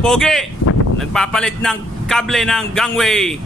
pogi, nagpapalit ng kable ng gangway.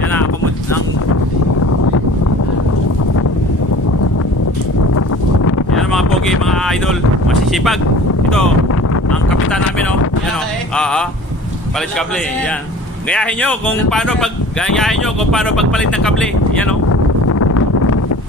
Yan na, yan ang mga pogi, mga idol, masisipag. Ito, ang kapitan namin, oh. Yan, oh. Palit kable, yan. Gayahin nyo kung paano pagpalit ng kable. Yan, oh.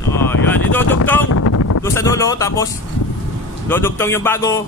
Oh, yan, idudugtong doon sa dulo, tapos dudugtong yung bago,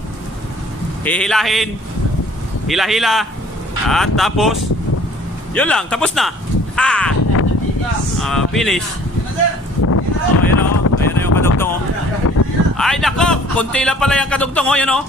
hihilahin, hila-hila, at tapos yun lang, tapos na. Finish. Ayan o, ayan na yung kadugtong o. Ay nako, kunti lang pala yung kadugtong o. Yan o.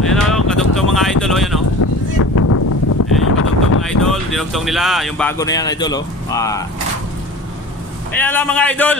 Ayan o, kadugtong mga idol o. Yan o. Ayan yung kadugtong mga idol. Dinugtong nila, yung bago na yan idol o. Ayan lang mga idol.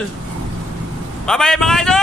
Bye bye mga idol.